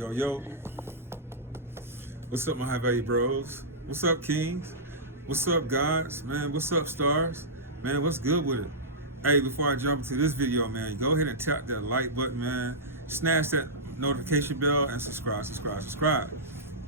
Yo, yo. What's up, my high value bros? What's up, kings? What's up, gods? Man, what's up, stars? Man, what's good with it? Hey, before I jump into this video, man, go ahead and tap that like button, man. Snatch that notification bell and subscribe.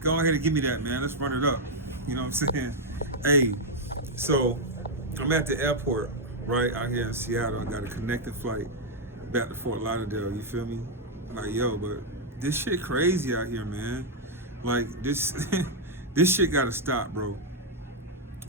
Go ahead and give me that, man. Let's run it up. You know what I'm saying? Hey, so I'm at the airport right out here in Seattle. I got a connecting flight back to Fort Lauderdale. You feel me? Like, yo, but this shit crazy out here, man. Like, this this shit gotta stop, bro.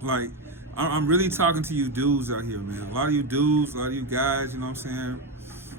Like, I'm really talking to you dudes out here, man. A lot of you dudes, a lot of you guys, you know what I'm saying?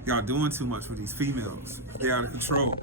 Y'all doing too much with these females. They're out of control.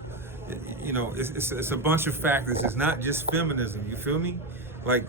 You know, it's a bunch of factors. It's not just feminism, you feel me? Like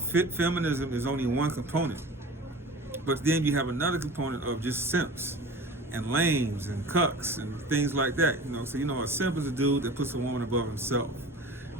feminism is only one component. But then you have another component of just simps and lames and cucks and things like that. You know, so a simp is a dude that puts a woman above himself,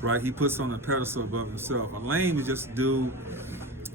right? He puts on a pedestal above himself. A lame is just a dude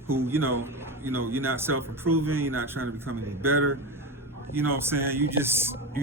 who, you're not self-improving, you're not trying to become any better. You know what I'm saying? You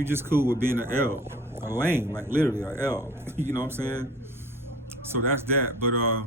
just cool with being an L. A lame, like literally a L. You know what I'm saying? So that's that. But a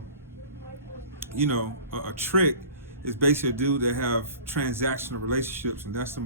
trick is basically a dude that have transactional relationships, and that's the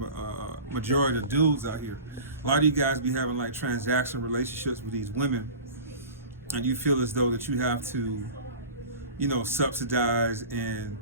majority of dudes out here. A lot of you guys be having like transactional relationships with these women, and you feel as though that you have to, subsidize and,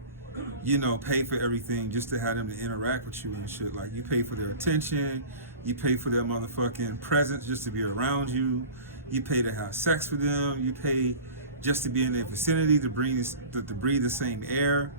pay for everything just to have them to interact with you and shit. Like, you pay for their attention, you pay for their motherfucking presence just to be around you, you pay to have sex with them, you pay just to be in their vicinity, to breathe the same air.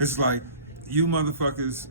It's like, you motherfuckers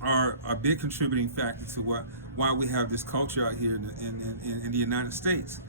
are a big contributing factor to why we have this culture out here in the United States.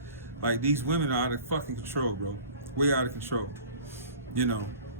Like, these women are out of fucking control, bro. Way out of control.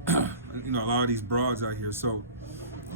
A lot of these broads out here. So,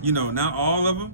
not all of them,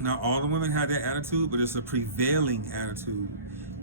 not all the women have that attitude, but it's a prevailing attitude.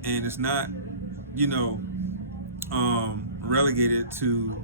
And it's not, relegated to,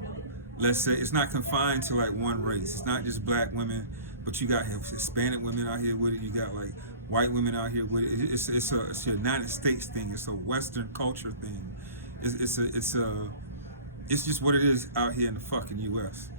let's say, it's not confined to like one race. It's not just black women, but you got Hispanic women out here with it. You got like white women out here with it. It's a United States thing. It's a Western culture thing. It's just what it is out here in the fucking U.S.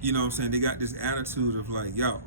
You know what I'm saying? They got this attitude of like, yo,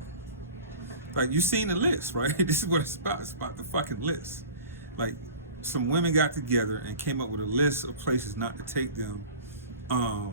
like, you seen the list, right? This is what it's about. It's about the fucking list. Like, some women got together and came up with a list of places not to take them, for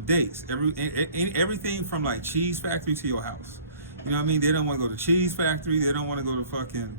dates. Everything from like Cheese Factory to your house. You know what I mean? They don't want to go to Cheese Factory. They don't want to go to fucking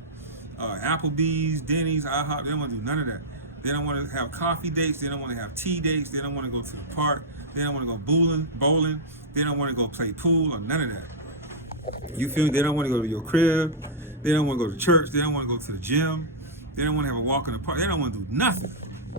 Applebee's, Denny's, IHOP. They don't want to do none of that. They don't want to have coffee dates. They don't want to have tea dates. They don't want to go to the park. They don't want to go bowling. They don't want to go play pool or none of that. You feel me? They don't want to go to your crib. They don't want to go to church. They don't want to go to the gym. They don't want to have a walk in the park. They don't want to do nothing.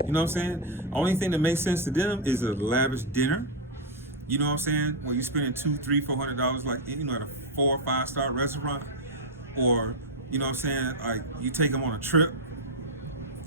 You know what I'm saying? Only thing that makes sense to them is a lavish dinner. You know what I'm saying? When you're spending $200, $300, $400, like, at a 4 or 5 star restaurant, or, you know what I'm saying? Like, you take them on a trip.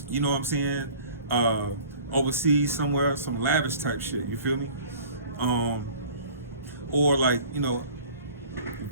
You know what I'm saying? Overseas somewhere, some lavish type shit. You feel me? Or like,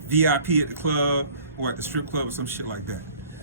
VIP at the club or at the strip club or some shit like that.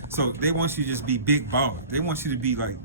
So they want you to just be big baller. They want you to be like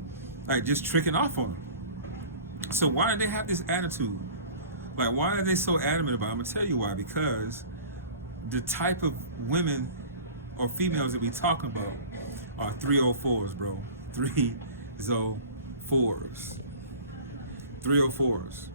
just tricking off on them. So why do they have this attitude? Like, why are they so adamant about it? I'm gonna tell you why. Because the type of women or females that we talking about are 304s, bro. 304s. 304s.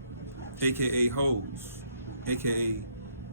AKA hoes. AKA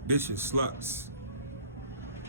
bitches, sluts,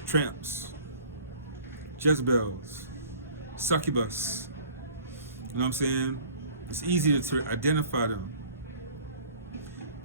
tramps, Jezebels, succubus. You know what I'm saying? It's easy to identify them.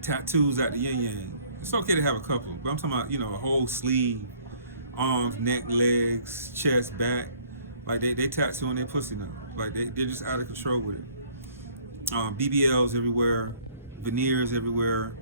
Tattoos at the yin yang. It's okay to have a couple, but I'm talking about, a whole sleeve, arms, neck, legs, chest, back. Like, they tattoo on their pussy now. Like, they're just out of control with it. BBLs everywhere, veneers everywhere,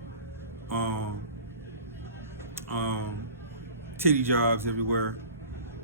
titty jobs everywhere.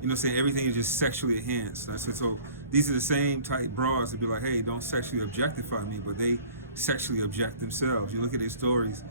You know what I'm saying? Everything is just sexually enhanced. So these are the same type broads that be like, hey, don't sexually objectify me, but they sexually object themselves. You look at their stories,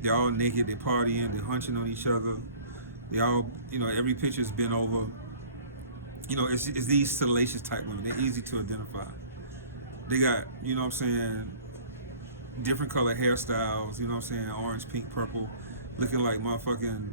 they're all naked, they're partying, they're hunching on each other. They all, every picture's been over. It's these salacious type women. They're easy to identify. They got, you know what I'm saying, different color hairstyles, you know what I'm saying, orange, pink, purple, looking like motherfucking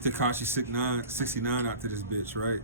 Tekashi 69 out to this bitch, right?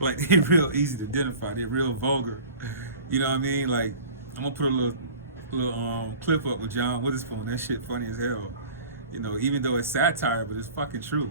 Like, they real easy to identify. They're real vulgar. You know what I mean? Like, I'm gonna put a little clip up with John Witherspoon. That shit funny as hell. You know, even though it's satire, but it's fucking true.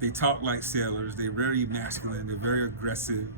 They talk like sailors. They're very masculine. They're very aggressive,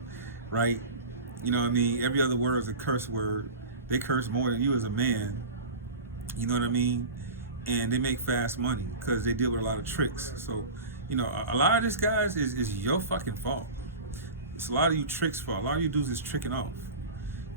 right? You know what I mean? Every other word is a curse word. They curse more than you as a man. You know what I mean? And they make fast money because they deal with a lot of tricks. So, you know, a lot of this, guys, is your fucking fault. It's a lot of you tricks' fault. A lot of you dudes is tricking off.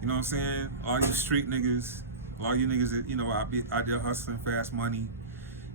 You know what I'm saying? All you street niggas, a lot of you niggas that, you know, out there hustling fast money.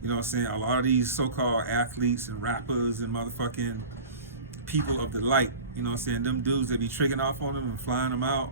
You know what I'm saying? A lot of these so-called athletes and rappers and motherfucking people of the light, you know what I'm saying? Them dudes that be tricking off on them and flying them out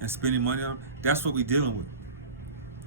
and spending money on them, that's what we dealing with.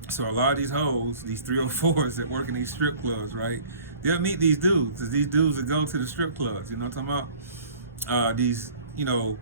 So a lot of these hoes, these 304s that work in these strip clubs, right? They'll meet these dudes, because these dudes that go to the strip clubs, you know what I'm talking about? These, you know,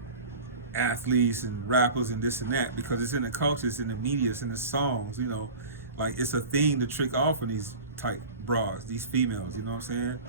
athletes and rappers and this and that, because it's in the culture, it's in the media, it's in the songs, you know, like it's a thing to trick off on these type bras, these females, you know what I'm saying?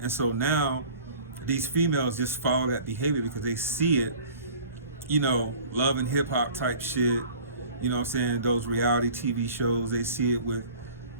And so now these females just follow that behavior because they see it, you know, love and hip hop type shit, you know what I'm saying, those reality TV shows, they see it with,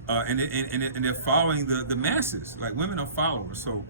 and they're following the masses. Like, women are followers, so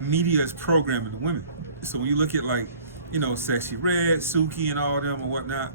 media is programming the women. So when you look at, like, you know, Sexy Red, Suki, and all them or whatnot,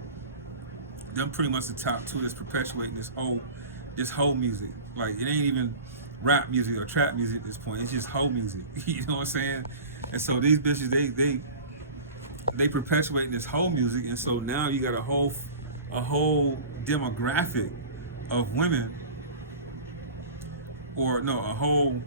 them pretty much the top two that's perpetuating this whole music. Like, it ain't even rap music or trap music at this point. It's just whole music. You know what I'm saying? And so these bitches, they perpetuating this whole music, and so now you got a whole demographic of women, or no, a whole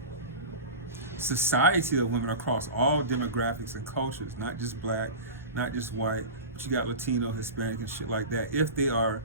society of women across all demographics and cultures, not just black, not just white, but you got Latino, Hispanic, and shit like that, if they are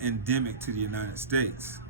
endemic to the United States.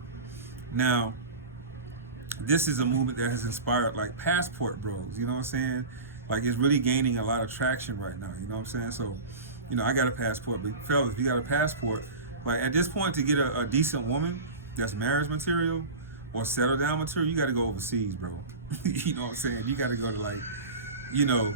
Now, this is a movement that has inspired, like, passport bros, you know what I'm saying? Like, it's really gaining a lot of traction right now, you know what I'm saying? So, you know, I got a passport, but fellas, if you got a passport, like, at this point, to get a decent woman that's marriage material or settle down material, you got to go overseas, bro. You know what I'm saying? You got to go to, like, you know,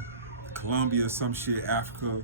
Colombia, some shit, Africa,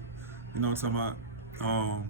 you know what I'm talking about?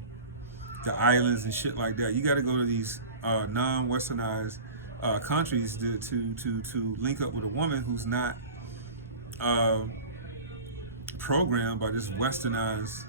The islands and shit like that. You got to go to these non-westernized countries to link up with a woman who's not programmed by this westernized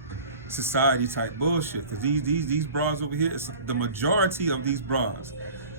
society type bullshit. Because these bras over here, it's the majority of these bras.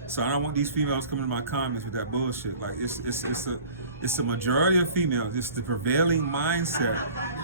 So I don't want these females coming to my comments with that bullshit. Like, it's a majority of females. It's the prevailing mindset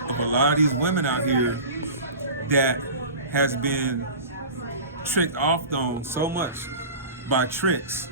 of a lot of these women out here that has been tricked off on so much by tricks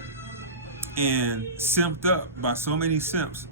and simped up by so many simps,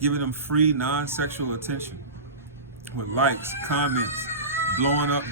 giving them free non-sexual attention with likes, comments, blowing up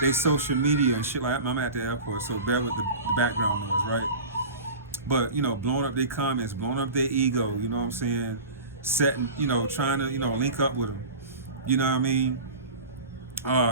they social media and shit like that. I'm at the airport, so bear with the background noise, right? But, you know, blowing up their comments, blowing up their ego, you know what I'm saying? Setting, you know, trying to, you know, link up with them. You know what I mean?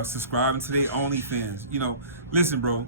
Subscribing to their OnlyFans. You know, listen, bro.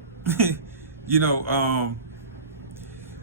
You know,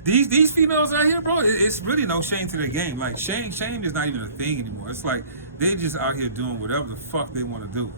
these females out here, bro, it's really no shame to their game. Like, shame is not even a thing anymore. It's like they just out here doing whatever the fuck they want to do.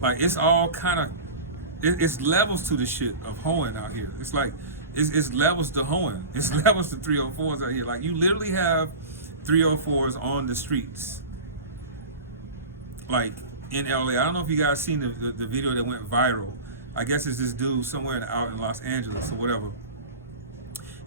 Like, it's all kind of, it's levels to the shit of hoeing out here. It's like, it's levels to hoeing. It's levels to 304s out here. Like, you literally have 304s on the streets. Like, in LA. I don't know if you guys seen the video that went viral. I guess it's this dude somewhere out in Los Angeles or whatever.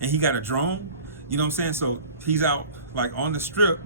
And he got a drone. You know what I'm saying? So he's out, like, on the strip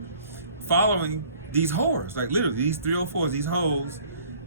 following these whores. Like, literally, these 304s, these hoes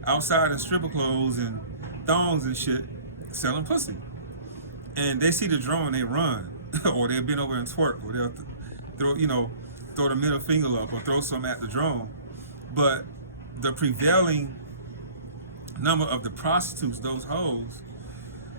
outside in stripper clothes and thongs and shit selling pussy. And they see the drone, they run. Or they'll bend over and twerk. Or they'll throw the middle finger up or throw something at the drone. But the prevailing number of the prostitutes, those hoes,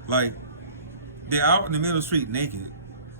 like, they're out in the middle of the street naked,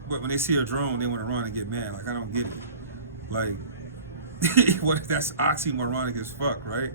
but when they see a drone, they want to run and get mad. Like, I don't get it. Like, what, that's oxymoronic as fuck, right?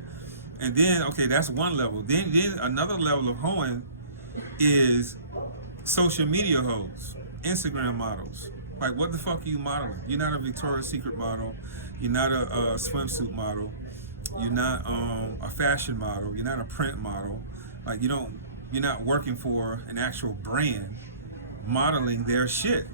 And then, okay, that's one level. Then another level of hoeing is social media hoes, Instagram models. Like, what the fuck are you modeling? You're not a Victoria's Secret model. You're not a swimsuit model. You're not a fashion model. You're not a print model. Like, you're not working for an actual brand modeling their shit.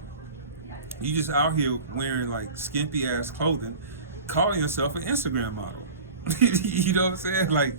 You just out here wearing like skimpy ass clothing, calling yourself an Instagram model. You know what I'm saying? Like,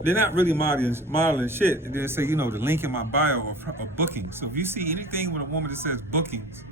they're not really modeling shit. And then say, the link in my bio or bookings. So if you see anything with a woman that says bookings,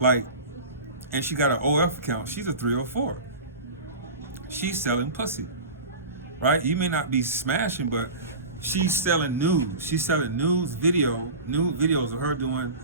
like, and she got an OF account, she's a 304. She's selling pussy, right? You may not be smashing, but she's selling nudes. She's selling nude videos of her doing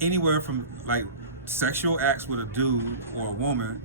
anywhere from like sexual acts with a dude or a woman,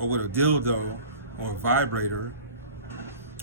or with a dildo or a vibrator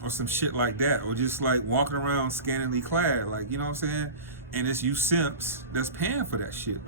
or some shit like that, or just like walking around scantily clad, like, you know what I'm saying? And it's you simps that's paying for that shit.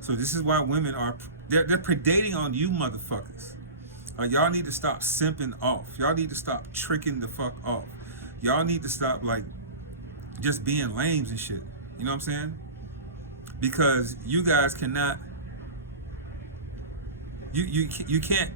So this is why women they're predating on you motherfuckers. Y'all need to stop simping off. Y'all need to stop tricking the fuck off. Y'all need to stop like just being lames and shit. You know what I'm saying? Because you guys cannot, you can't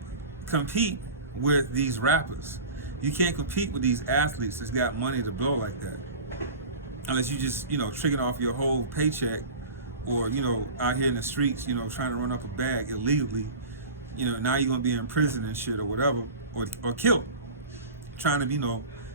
compete with these rappers. You can't compete with these athletes that's got money to blow like that. Unless you just, tricking off your whole paycheck, or, out here in the streets, trying to run up a bag illegally. Now you're going to be in prison and shit or whatever, or killed. Trying to,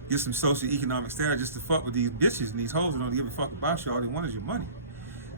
get some socioeconomic status just to fuck with these bitches and these hoes who don't give a fuck about you. All they want is your money.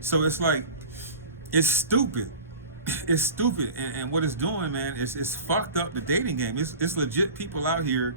So it's like, it's stupid. It's stupid. And what it's doing, man, it's fucked up the dating game. It's legit people out here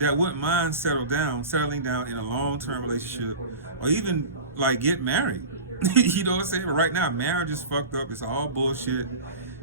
that wouldn't mind settling down in a long-term relationship, or even like get married. You know what I'm saying? But right now, marriage is fucked up. It's all bullshit.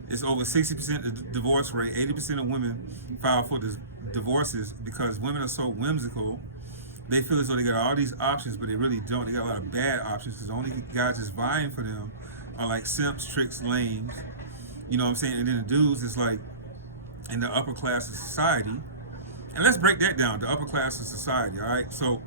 It's over 60% divorce rate. 80% of women file for divorces because women are so whimsical. They feel as though they got all these options, but they really don't. They got a lot of bad options because the only guys that's vying for them are like simps, tricks, lames. You know what I'm saying? And then the dudes is like in the upper class of society. And let's break that down, the upper class of society, all right? So,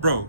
bro,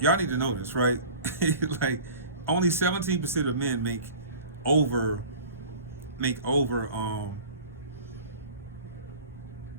y'all need to know this, right? Like, only 17% of men make over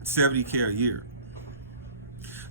70K a year.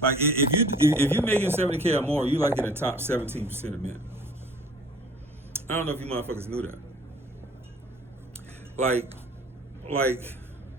Like, if you're making 70K or more, you like in the top 17% of men. I don't know if you motherfuckers knew that. Like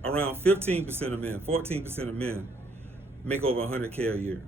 around 15% of men, 14% of men make over 100K a year.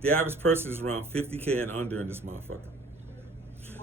The average person is around 50K and under in this motherfucker.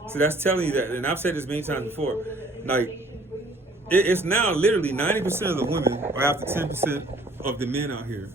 So that's telling you that, and I've said this many times before, like, it's now literally 90% of the women are after 10% of the men out here.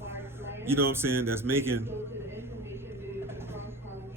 You know what I'm saying? That's making,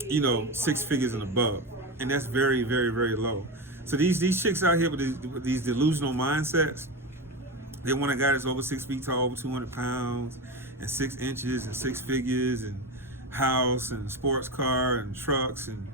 6 figures and above. And that's very, very, very low. So these chicks out here with these delusional mindsets, they want a guy that's over 6 feet tall, over 200 pounds, and 6 inches, and 6 figures, and house, and sports car, and trucks, and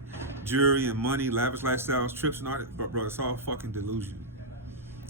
jewelry, and money, lavish lifestyles, trips, and all that. But bro, it's all fucking delusion.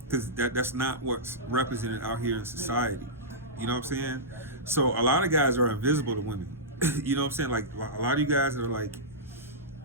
Because that's not what's represented out here in society. You know what I'm saying? So a lot of guys are invisible to women. You know what I'm saying? Like, a lot of you guys that are like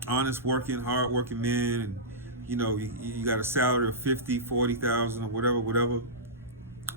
honest working, hard working men, and you got a salary of 50, 40,000 or whatever.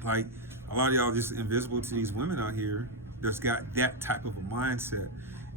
Like, a lot of y'all just invisible to these women out here that's got that type of a mindset.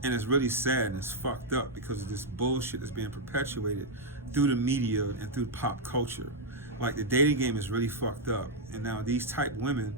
And it's really sad and it's fucked up because of this bullshit that's being perpetuated through the media and through pop culture. Like, the dating game is really fucked up. And now these type women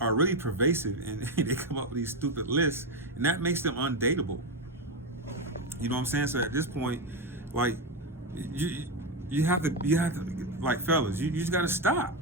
are really pervasive, and they come up with these stupid lists, and that makes them undateable. You know what I'm saying? So at this point, like, you have to like, fellas, you just gotta stop.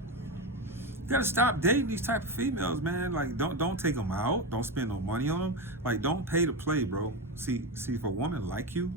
You gotta stop dating these type of females, man. Like, don't take them out. Don't spend no money on them. Like, don't pay to play, bro. See, if a woman like you,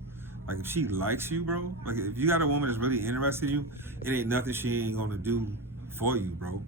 like, if she likes you, bro, like, if you got a woman that's really interested in you, it ain't nothing she ain't gonna do for you, bro.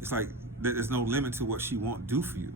It's like, there's no limit to what she won't do for you.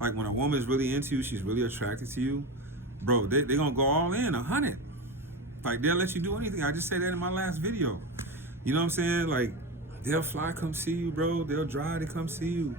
Like, when a woman is really into you, she's really attracted to you, bro, they gonna go all in, 100. Like, they'll let you do anything. I just said that in my last video. You know what I'm saying? Like, they'll fly come see you, bro. They'll drive to come see you.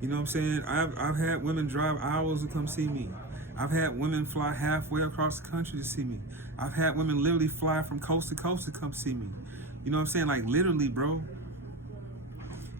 You know what I'm saying? I've had women drive hours to come see me. I've had women fly halfway across the country to see me. I've had women literally fly from coast to coast to come see me. You know what I'm saying? Like literally, bro.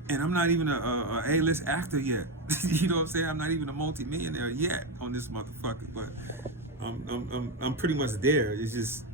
And I'm not even a A-list actor yet. You know what I'm saying? I'm not even a multi-millionaire yet on this motherfucker. But I'm pretty much there. It's just,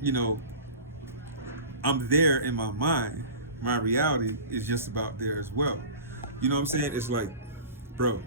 you know, I'm there in my mind. My reality is just about there as well. You know what I'm saying? It's like, bro,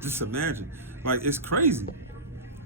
just imagine. Like, it's crazy.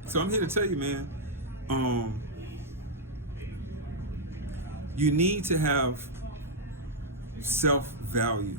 So I'm here to tell you, man, you need to have self-value.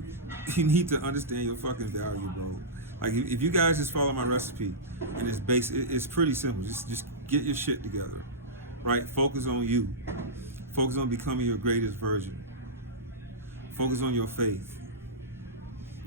You need to understand your fucking value, bro. Like, if you guys just follow my recipe, and it's pretty simple. Just get your shit together, right? Focus on you. Focus on becoming your greatest version. Focus on your faith,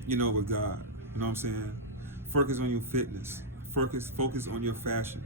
you know, with God. You know what I'm saying? Focus on your fitness. Focus on your fashion.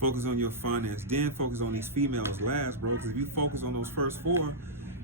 Focus on your finance. Then focus on these females last, bro. Because if you focus on those first four,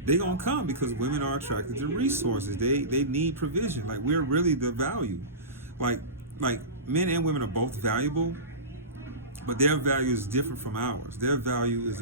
they gonna come, because women are attracted to resources. They need provision. Like, we're really the value. Like men and women are both valuable, but their value is different from ours. Their value is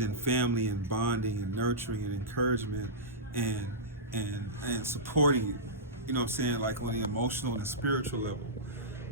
in family and bonding and nurturing and encouragement and supporting you. You know what I'm saying? Like, on the emotional and the spiritual level,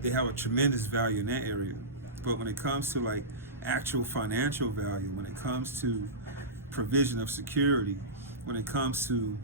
they have a tremendous value in that area. But when it comes to like actual financial value, when it comes to provision of security, when it comes to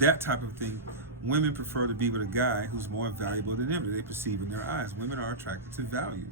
that type of thing, women prefer to be with a guy who's more valuable than them, that they perceive in their eyes. Women are attracted to value.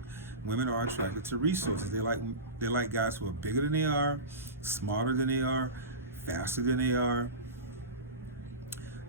Women are attracted to resources. They like guys who are bigger than they are, smarter than they are, faster than they are.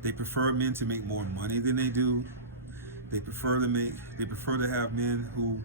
They prefer men to make more money than they do. They prefer to have men who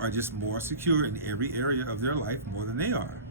are just more secure in every area of their life more than they are,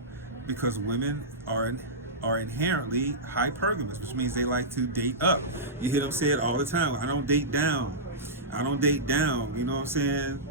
because women are inherently hypergamous, which means they like to date up. You hear them say it all the time. I don't date down. I don't date down. You know what I'm saying?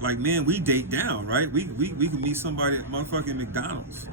Like, man, we date down, right? We can meet somebody at motherfucking McDonald's.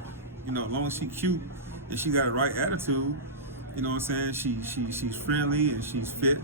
You know, as long as she cute and she got the right attitude. You know what I'm saying? She's friendly and she's fit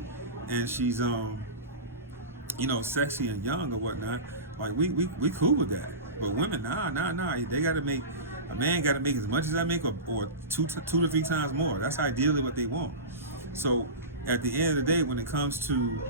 and she's you know, sexy and young or whatnot. Like, we cool with that. But women, nah. They gotta make, a man gotta make as much as I make, or two to three times more. That's ideally what they want. So at the end of the day, when it comes to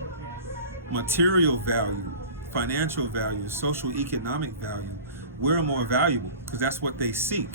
material value, financial value, social economic value, we're more valuable, because that's what they seek.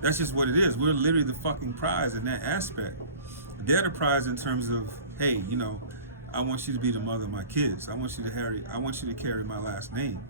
That's just what it is. We're literally the fucking prize in that aspect. They're the prize in terms of, hey, you know, I want you to be the mother of my kids. I want you to carry my last name.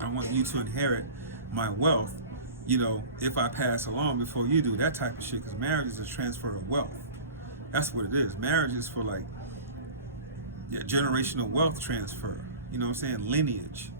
I want you to inherit my wealth, you know, if I pass along before you do, that type of shit. Because marriage is a transfer of wealth. That's what it is. Marriage is for, like, generational wealth transfer. You know what I'm saying? Lineage,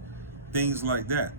things like that.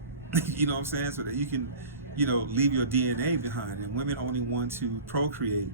You know what I'm saying? So that you can, you know, leave your DNA behind. And women only want to procreate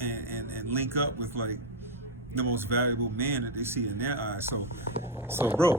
and link up with, like, the most valuable man that they see in their eyes. So bro,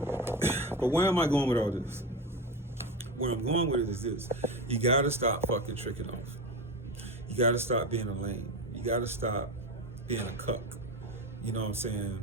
but where am I going with all this? Where I'm going with it is this: you gotta stop fucking tricking off. You gotta stop being a lame. You gotta stop being a cuck. You know what I'm saying?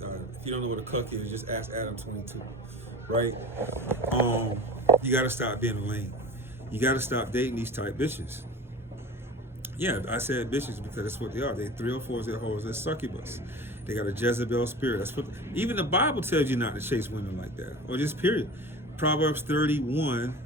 If you don't know what a cuck is, just ask Adam 22, right? You gotta stop being a lame. You gotta stop dating these type bitches. Yeah, I said bitches because that's what they are. They 304s, they're hoes, they're succubus. They got a Jezebel spirit. That's what, even the Bible tells you not to chase women like that, or just period. Proverbs 31,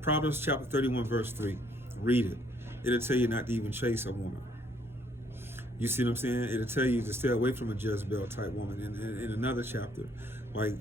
Proverbs chapter 31, verse 3. Read it. It'll tell you not to even chase a woman. You see what I'm saying? It'll tell you to stay away from a Jezebel type woman. In another chapter, like,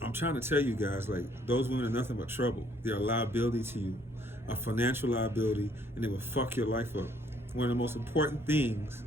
I'm trying to tell you guys, like, those women are nothing but trouble. They're a liability to you, a financial liability, and they will fuck your life up. One of the most important things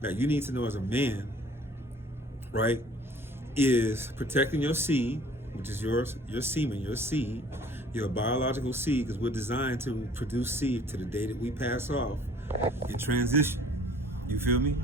that you need to know as a man, right, is protecting your seed, which is your semen, your seed, your biological seed, because we're designed to produce seed to the day that we pass off in transition. You feel me?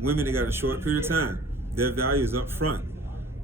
Women, they got a short period of time. Their value is up front.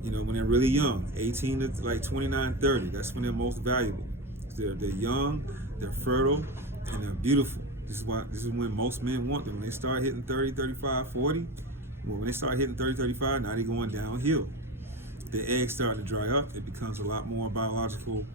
You know, when they're really young, 18 to like 29, 30, that's when they're most valuable. They're young, they're fertile, and they're beautiful. This is when most men want them. When they start hitting 30, 35, 40, when they start hitting 30, 35, now they're going downhill. The eggs starting to dry up. It becomes a lot more biologically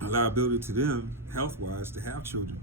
a liability to them, health-wise, to have children.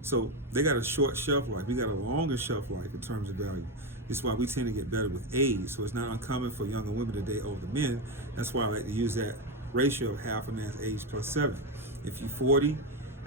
So they got a short shelf life. We got a longer shelf life in terms of value. This is why we tend to get better with age. So it's not uncommon for younger women to date older men. That's why I like to use that ratio of half a man's age plus 7. If you're 40,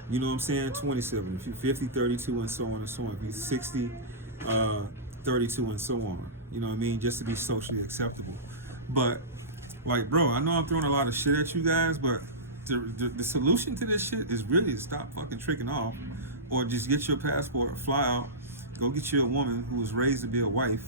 you know what I'm saying, 27. If you're 50, 32, and so on and so on. If you're 60, 32, and so on. You know what I mean? Just to be socially acceptable. But, like, bro, I know I'm throwing a lot of shit at you guys, but the solution to this shit is really to stop fucking tricking off, or just get your passport, fly out, go get you a woman who was raised to be a wife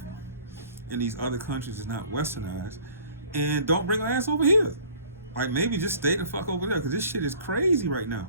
in these other countries that's not westernized, and don't bring her ass over here. Like, maybe just stay the fuck over there, because this shit is crazy right now.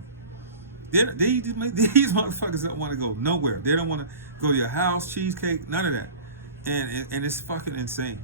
These motherfuckers don't want to go nowhere. They don't want to go to your house, cheesecake, none of that. And it's fucking insane.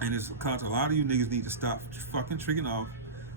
And it's because a lot of you niggas need to stop fucking tricking off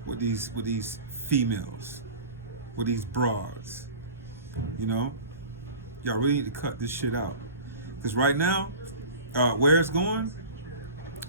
with these females, with these broads. You know? Y'all really need to cut this shit out. Because right now, where it's going,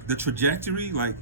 the trajectory, like,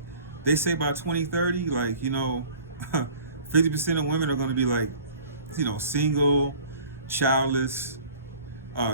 they say by 2030, like, you know, 50% of women are going to be like, you know, single, childless,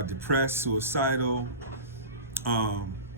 depressed, suicidal,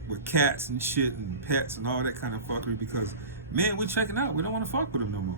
with cats and shit and pets and all that kind of fuckery, because, man, we're checking out. We don't want to fuck with them no more.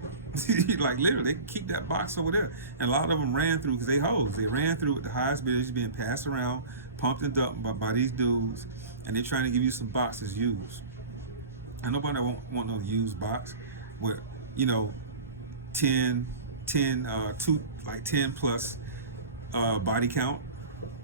Like, literally, they keep that box over there. And a lot of them ran through because they hoes. They ran through with the highest bidders being passed around, pumped and dumped by these dudes, and they're trying to give you some boxes used. And nobody want no used box with, you know, 10 plus body count.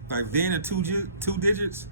Like, if they in a two digits,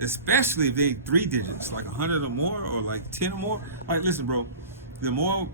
especially if they 3 digits, like 100 or more, or like 10 or more. Like, listen, bro, the more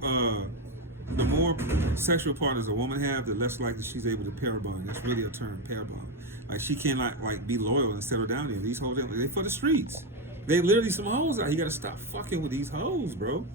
sexual partners a woman have, the less likely she's able to pair bond. That's really a term, pair bond. Like, she cannot, like, be loyal and settle down here. These hoes, they for the streets. They literally some hoes out here. You gotta stop fucking with these hoes, bro.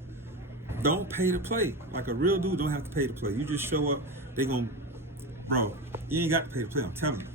Don't pay to play. Like, a real dude don't have to pay to play. You just show up, they gon', bro, you ain't got to pay to play, I'm telling you.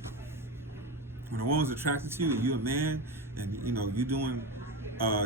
When a woman's attracted to you, and you're a man, and, you know, you doing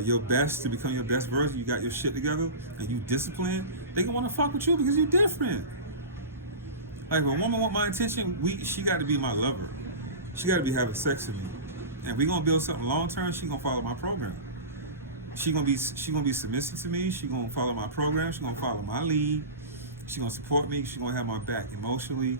your best to become your best version, you got your shit together, and you disciplined, they gonna wanna fuck with you because you different. Like, if a woman want my attention, she gotta be my lover. She gotta be having sex with me. And if we gonna build something long term, she gonna follow my program. She gonna be submissive to me. She gonna follow my program. She gonna follow my lead. She gonna support me. She gonna have my back emotionally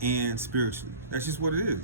and spiritually. That's just what it is.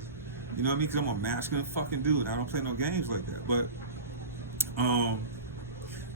You know what I mean? Because I'm a masculine fucking dude. I don't play no games like that. But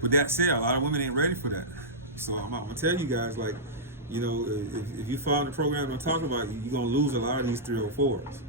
with that said, a lot of women ain't ready for that. So I'm gonna tell you guys, like, you know, if you follow the program I'm talking about, you're gonna lose a lot of these 304s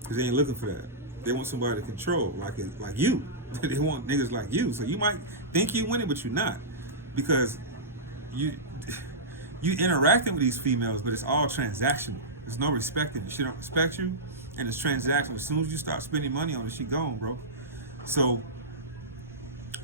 because they ain't looking for that. They want somebody to control, like you. They want niggas like you. So you might think you winning, but you're not, because you interacting with these females, but it's all transactional. There's no respecting. She don't respect you, and it's transactional. As soon as you start spending money on it, she gone, bro. So,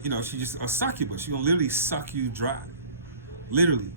you know, she just a succubus. She gonna literally suck you dry, literally,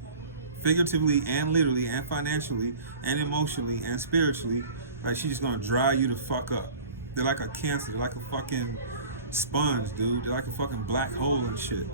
figuratively, and literally, and financially, and emotionally, and spiritually. Like, she just gonna dry you the fuck up. They're like a cancer. They're like a fucking sponge, dude. They're like a fucking black hole and shit.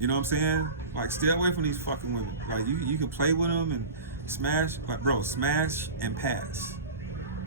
You know what I'm saying? Like, stay away from these fucking women. Like, you can play with them and smash. Like, bro, smash and pass.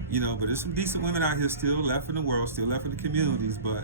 You know, but there's some decent women out here still left in the world, still left in the communities, but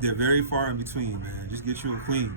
they're very far in between, man. Just get you a queen.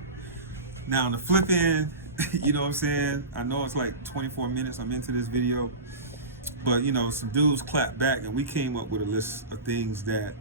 Now, on the flip end, you know what I'm saying? I know it's like 24 minutes I'm into this video. But, you know, some dudes clapped back, and we came up with a list of things that,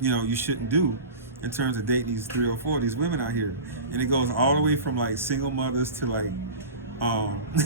you know, you shouldn't do in terms of dating these 3 or 4 these women out here. And it goes all the way from, like, single mothers to, like,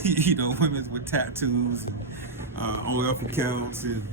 you know, women with tattoos and OF accounts and,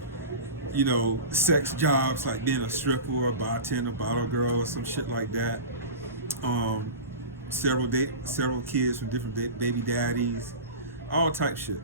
you know, sex jobs like being a stripper or a bartender, bottle girl, or some shit like that. Several kids from different baby daddies. All type shit.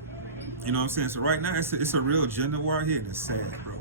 You know what I'm saying? So right now, it's a real gender war here, and it's sad, bro.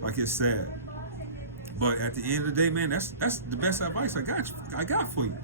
Like, it's sad. But at the end of the day, man, that's the best advice I got for you.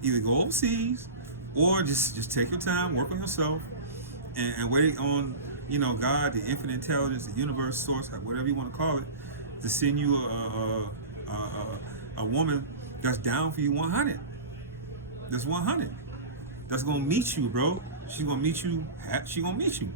Either go overseas, or just take your time, work on yourself, and wait on, you know, God, the infinite intelligence, the universe, source, whatever you want to call it, to send you a woman that's down for you 100. That's 100. That's gonna meet you, bro. She's gonna meet you. She gonna meet you.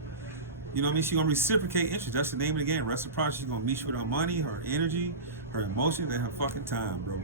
You know what I mean? She's gonna reciprocate interest. That's the name of the game. Reciprocity. She's gonna meet you with her money, her energy, her emotions, and her fucking time, bro.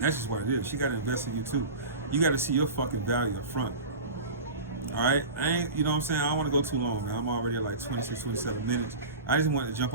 That's just what it is. She gotta invest in you too. You gotta see your fucking value up front. All right, you know what I'm saying? I don't want to go too long, man. I'm already at like 26, 27 minutes. I just wanted to jump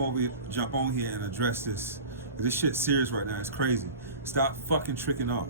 on here and address this. This shit's serious right now. It's crazy. Stop fucking tricking off.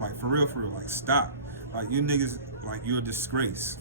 Like, for real, like, stop. Like, you niggas, like, you're a disgrace.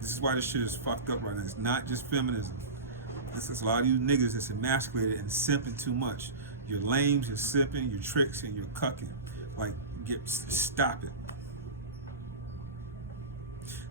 This is why this shit is fucked up right now. It's not just feminism. This is a lot of you niggas that's emasculated and simping too much. You're lames, you're simping, you're tricks, and you're cucking. Like, stop it.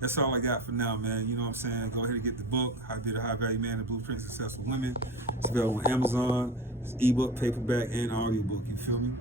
That's all I got for now, man. You know what I'm saying? Go ahead and get the book, How to Be the High Value Man, The Blueprint of Successful Women. It's available on Amazon. It's ebook, paperback, and audiobook. You feel me?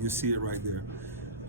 You'll see it right there.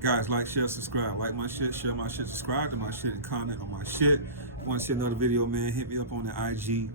Guys, like, share, subscribe. Like my shit, share my shit, subscribe to my shit, and comment on my shit. If you want to see another video, man, hit me up on the IG.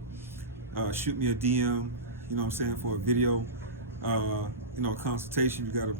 Shoot me a DM, you know what I'm saying, for a video. You know, consultation. You got to,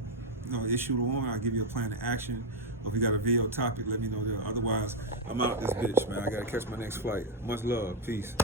you know, issue the one. I'll give you a plan of action. Or if you got a video topic, let me know there. Otherwise, I'm out this bitch, man. I got to catch my next flight. Much love. Peace.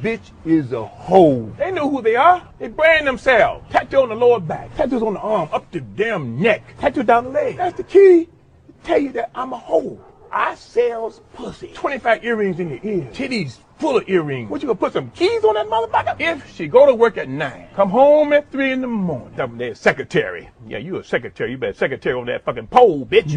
Bitch is a hoe. They know who they are. They brand themselves. Tattoo on the lower back. Tattoos on the arm, up the damn neck. Tattoo down the leg. That's the key to tell you that I'm a hoe. I sells pussy. 25 earrings in your ears. Titties full of earrings. What, you gonna put some keys on that motherfucker? If she go to work at 9, come home at 3 in the morning. That there secretary. Yeah, you a secretary. You better secretary on that fucking pole, bitch.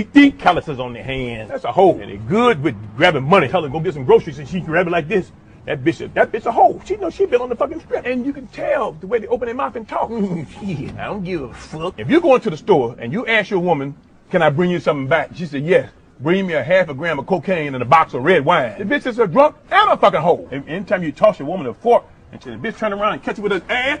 Calluses on their hands. That's a hoe. And they good with grabbing money. Tell her go get some groceries and she grab it like this. That bitch a hoe. She knows she been on the fucking strip. And you can tell the way they open their mouth and talk. Yeah, I don't give a fuck. If you go into the store and you ask your woman, can I bring you something back? She said, yes. Bring me a half a gram of cocaine and a box of red wine. The bitch is a drunk and a fucking hoe. And anytime you toss your woman a fork and the bitch turn around and catch her with her ass,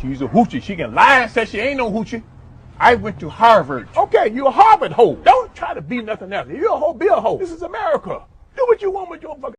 she's a hoochie. She can lie and say she ain't no hoochie. I went to Harvard. Okay, you a Harvard hoe. Don't try to be nothing else. If you're a hoe, be a hoe. This is America. Do what you want with your fucking